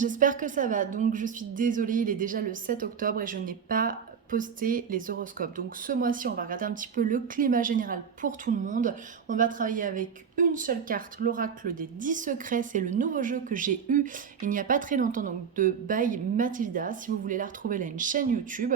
j'espère que ça va. Donc je suis désolée, il est déjà le 7 octobre et je n'ai pas posté les horoscopes. Donc ce mois-ci, on va regarder un petit peu le climat général pour tout le monde. On va travailler avec une seule carte, l'oracle des 10 secrets. C'est le nouveau jeu que j'ai eu il n'y a pas très longtemps, donc de By Mathilda. Si vous voulez la retrouver, elle a une chaîne YouTube.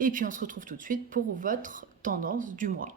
Et puis on se retrouve tout de suite pour votre tendance du mois.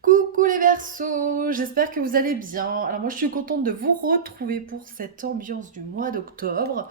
Coucou les Verseaux, j'espère que vous allez bien. Alors moi je suis contente de vous retrouver pour cette ambiance du mois d'octobre.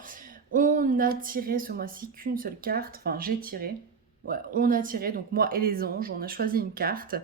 On a tiré ce mois-ci qu'une seule carte, enfin j'ai tiré. Ouais, on a tiré, donc moi et les anges, on a choisi une carte.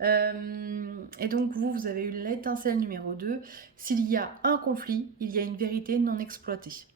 Et donc vous avez eu l'étincelle numéro 2. S'il y a un conflit, il y a une vérité non exploitée.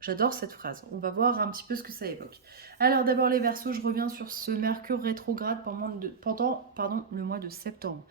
J'adore cette phrase. On va voir un petit peu ce que ça évoque. Alors d'abord les Verseaux, je reviens sur ce Mercure rétrograde pendant le mois de septembre.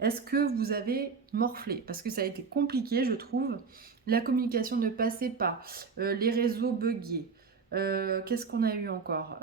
Est-ce que vous avez morflé? Parce que ça a été compliqué, je trouve. La communication ne passait pas. Les réseaux buggaient. Qu'est-ce qu'on a eu encore?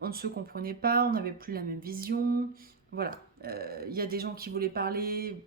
On ne se comprenait pas, on n'avait plus la même vision. Voilà. Il y a des gens qui voulaient parler,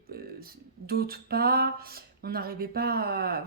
d'autres pas. On n'arrivait pas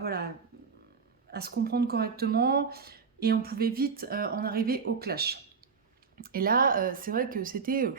à se comprendre correctement et on pouvait vite en arriver au clash. Et là, c'est vrai que c'était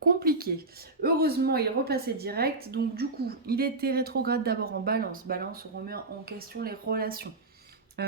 compliqué. Heureusement, il repassait direct, donc du coup, il était rétrograde d'abord en balance. Balance, on remet en question les relations,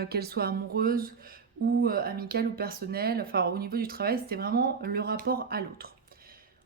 qu'elles soient amoureuses ou amicales ou personnelles. Enfin, au niveau du travail, c'était vraiment le rapport à l'autre.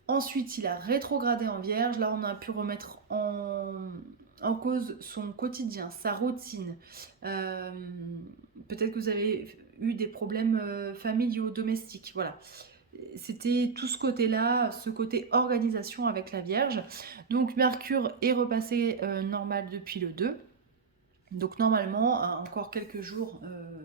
Ensuite, il a rétrogradé en Vierge. Là, on a pu remettre en cause son quotidien, sa routine. Euh, Peut-être que vous avez eu des problèmes familiaux, domestiques. Voilà. C'était tout ce côté-là, ce côté organisation avec la Vierge. Donc Mercure est repassé normal depuis le 2. Donc normalement, encore quelques jours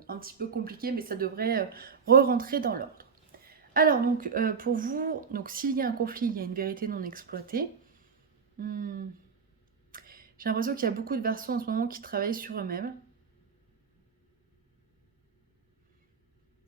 un petit peu compliqués, mais ça devrait re-rentrer dans l'ordre. Alors donc pour vous, donc s'il y a un conflit, il y a une vérité non exploitée. Hmm. J'ai l'impression qu'il y a beaucoup de versions en ce moment qui travaillent sur eux-mêmes.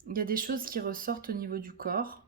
Il y a des choses qui ressortent au niveau du corps.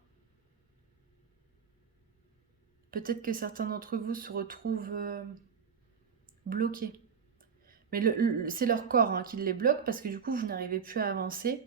Peut-être que certains d'entre vous se retrouvent bloqués. Mais c'est leur corps hein, qui les bloque parce que du coup, vous n'arrivez plus à avancer.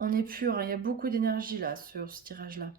On est pur, hein, il y a beaucoup d'énergie là sur ce tirage-là.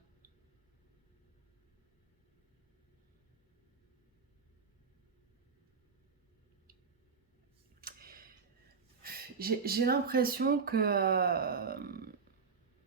J'ai l'impression que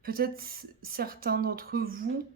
peut-être certains d'entre vous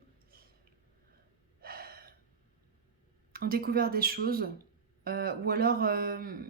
ont découvert des choses ou alors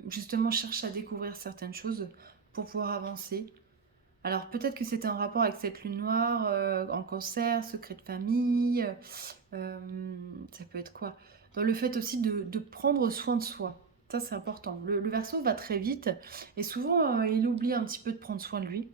justement cherchent à découvrir certaines choses pour pouvoir avancer. Alors peut-être que c'est un rapport avec cette lune noire en cancer, secret de famille, ça peut être quoi? Dans le fait aussi de prendre soin de soi. Ça c'est important. Le Verseau va très vite et souvent il oublie un petit peu de prendre soin de lui.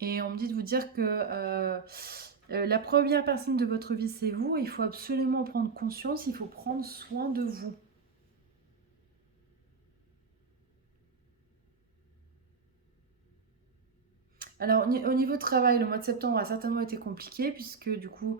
Et on me dit de vous dire que la première personne de votre vie c'est vous. Il faut absolument prendre conscience, il faut prendre soin de vous. Alors au niveau travail, le mois de septembre a certainement été compliqué puisque du coup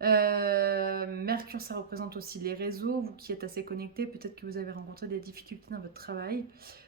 Mercure, ça représente aussi les réseaux. Vous qui êtes assez connecté, peut-être que vous avez rencontré des difficultés dans votre travail.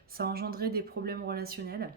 Ça a engendré des problèmes relationnels.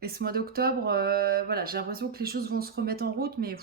Et ce mois d'octobre, voilà, j'ai l'impression que les choses vont se remettre en route, mais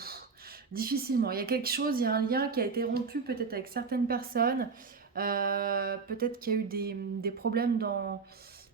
difficilement. Il y a quelque chose, il y a un lien qui a été rompu peut-être avec certaines personnes. Peut-être qu'il y a eu des problèmes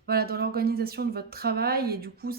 voilà, dans l'organisation de votre travail et du coup,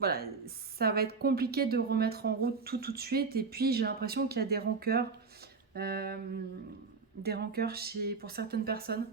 voilà, ça va être compliqué de remettre en route tout de suite. Et puis, j'ai l'impression qu'il y a euh, des rancœurs pour certaines personnes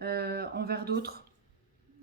envers d'autres.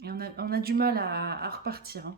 Et on a du mal à repartir. Hein.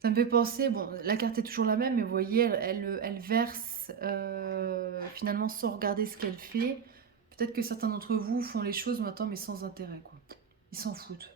Ça me fait penser, bon, la carte est toujours la même, mais vous voyez, elle verse finalement sans regarder ce qu'elle fait. Peut-être que certains d'entre vous font les choses maintenant, mais sans intérêt, quoi. Ils s'en foutent.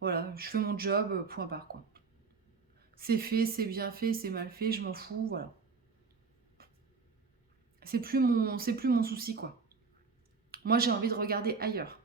Voilà, je fais mon job, point barre, quoi. C'est fait, c'est bien fait, c'est mal fait, je m'en fous, voilà. C'est plus mon souci, quoi. Moi, j'ai envie de regarder ailleurs.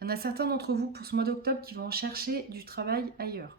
Il y en a certains d'entre vous pour ce mois d'octobre qui vont chercher du travail ailleurs.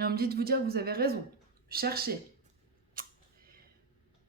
Et on me dit de vous dire que vous avez raison. Cherchez.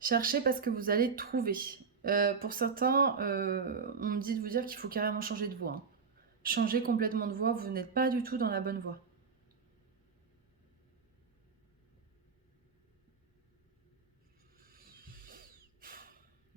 Cherchez parce que vous allez trouver. Pour certains, on me dit de vous dire qu'il faut carrément changer de voie, hein. Changer complètement de voie, vous n'êtes pas du tout dans la bonne voie.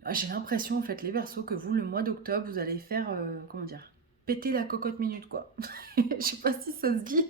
Ah, j'ai l'impression, en fait, les Verseaux, que vous, le mois d'octobre, vous allez faire, comment dire, péter la cocotte minute, quoi. Je sais pas si ça se dit.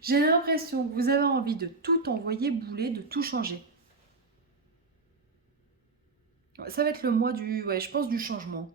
J'ai l'impression que vous avez envie de tout envoyer bouler, de tout changer. Ouais, ça va être le mois du, ouais, je pense du changement.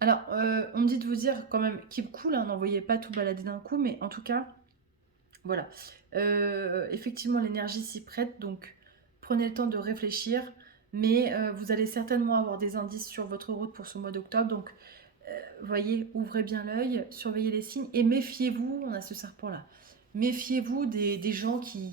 Alors, on me dit de vous dire quand même, keep cool, hein, n'envoyez pas tout balader d'un coup, mais en tout cas, voilà. Effectivement, l'énergie s'y prête, donc prenez le temps de réfléchir, mais vous allez certainement avoir des indices sur votre route pour ce mois d'octobre, donc voyez, ouvrez bien l'œil, surveillez les signes et méfiez-vous, on a ce serpent-là, méfiez-vous des gens qui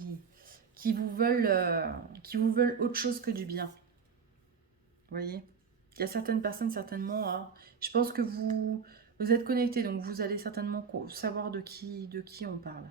qui vous veulent autre chose que du bien. Vous voyez, il y a certaines personnes, certainement, hein, je pense que vous êtes connectés, donc vous allez certainement savoir de qui on parle.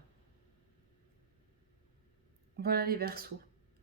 Voilà les Verseaux.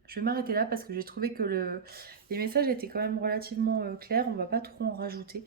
Je vais m'arrêter là parce que j'ai trouvé que les messages étaient quand même relativement clairs, on va pas trop en rajouter.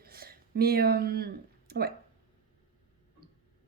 Mais ouais,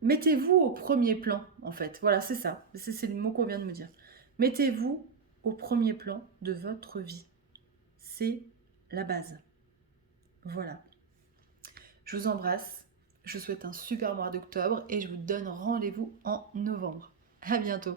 mettez-vous au premier plan, en fait. Voilà, c'est ça. C'est le mot qu'on vient de me dire. Mettez-vous au premier plan de votre vie. C'est la base. Voilà. Je vous embrasse. Je vous souhaite un super mois d'octobre et je vous donne rendez-vous en novembre. À bientôt.